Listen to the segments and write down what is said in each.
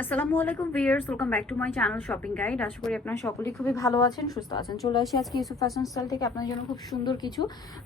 আসসালামু আলাইকুম viewers, welcome back to my channel shopping guide. আশা করি আপনারা সকলেই খুবই ভালো আছেন, সুস্থ আছেন। চলে আসি আজকে ইউসুফ ফ্যাশন স্টাইল থেকে আপনার জন্য খুব সুন্দর কিছু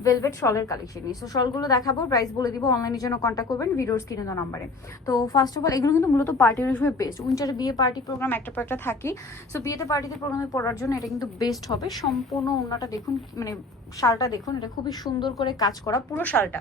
ভেলভেট শলের কালেকশন নিয়ে। সো শলগুলো দেখাবো, প্রাইস বলে দিব, অনলাইনের জন্য কন্ট্যাক্ট করবেন ভিডিওর স্ক্রিনে দেওয়া নাম্বারে। তো ফার্স্ট অফ অল এগুলো কিন্তু মূলত পার্টির হিসেবে বেস্ট। উইন্টারে বিয়ে পার্টি প্রোগ্রাম একটা পর একটা থাকেই। সো বিয়েতে পার্টিতে প্রোগ্রামে পড়ার জন্য এটা কিন্তু বেস্ট হবে। সম্পূর্ণ ওড়নাটা দেখুন, মানে শালটা দেখুন, এটা খুবই সুন্দর করে কাজ করা পুরো শালটা,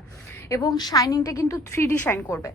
এবং শাইনিংটা কিন্তু 3D শাইন করবে,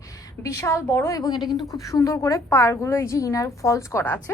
বিশাল বড়। এবং এটা কিন্তু খুব সুন্দর করে পারগুলো এই যে ইনার ফলস করা আছে।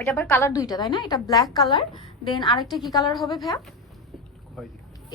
এটা আবার কালার দুইটা, তাই না? এটা ব্ল্যাক কালার, দেন আরেকটা কি কালার হবে ভাইয়া?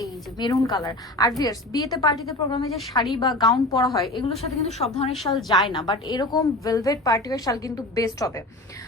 এই যে মেরুন কালার। আর ভিউয়ার্স, বিয়েতে পার্টিতে প্রোগ্রামে যে শাড়ি বা গাউন পরা হয় এগুলোর সাথে কিন্তু সব ধরনের শাল যায় না, বাট এরকম ভেলভেট পার্টিওয়ার শাল কিন্তু বেস্ট হবে।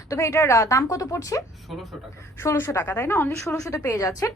তবে এটার দাম কত পড়ছে? 1600 টাকা। 1600 টাকা, তাই না? অনলি 1600-তে পেয়ে যাচ্ছেন।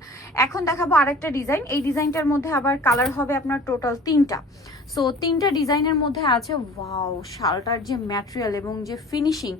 এখন দেখাবো আরেকটা ডিজাইন। এই ডিজাইনটার মধ্যে আবার কালার হবে আপনার টোটাল 3টা। সো 3টা ডিজাইনের মধ্যে আছে। ওয়াও, শালটার যে ম্যাটেরিয়াল এবং যে ফিনিশিং,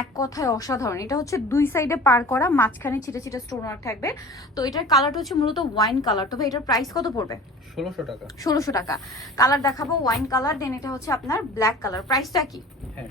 এক কথায় অসাধারণ। এটা হচ্ছে দুই সাইডে পার করা, মাঝখানে ছিটে ছিটে স্টোন ওয়ার্ক থাকবে। তো এটার কালারটা হচ্ছে মূলত ওয়াইন কালার। তবে এটার প্রাইস কত পড়বে? 1600 টাকা। 1600 টাকা। কালার দেখাবো ওয়াইন কালার, দেন এটা হচ্ছে আপনার ব্ল্যাক কালার। প্রাইসটা কি? হ্যাঁ,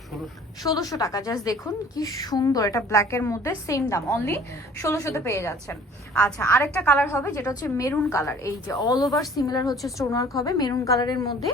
1600 টাকা। জাস্ট দেখুন কি সুন্দর, এটা ব্ল্যাকের মধ্যে সেম দাম, অনলি 1600-তে পেয়ে যাচ্ছেন। আচ্ছা, আরেকটা কালার হবে যেটা হচ্ছে মেরুন কালার। এই যে অল ওভার সিমিলার হচ্ছে স্টোন ওয়ার্ক হবে মেরুন কালারের মধ্যে।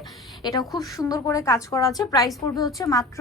এটা খুব সুন্দর করে কাজ করা আছে। প্রাইস পড়বে হচ্ছে মাত্র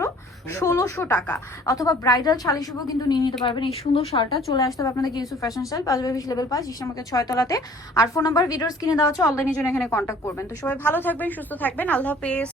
1600 টাকা। অথবা ব্রাইডাল শাল হিসেবেও কিন্তু নিয়ে নিতে পারবেন এই সুন্দর শালটা। চলে আসতে হবে আপনাদের ইউসুফ ফ্যাশন স্টাইল, পাঁচবাই লেভেল 5, ইসলামকে 6 তলাতে। আর ফোন নাম্বার ভিডিওর স্ক্রিনে দেওয়া আছে, অনলাইনের জন্য এখানে কন্ট্যাক্ট করবেন। তো সবাই ভালো থাকবেন, সুস্থ থাকবেন, আল্লাহ হাফেজ।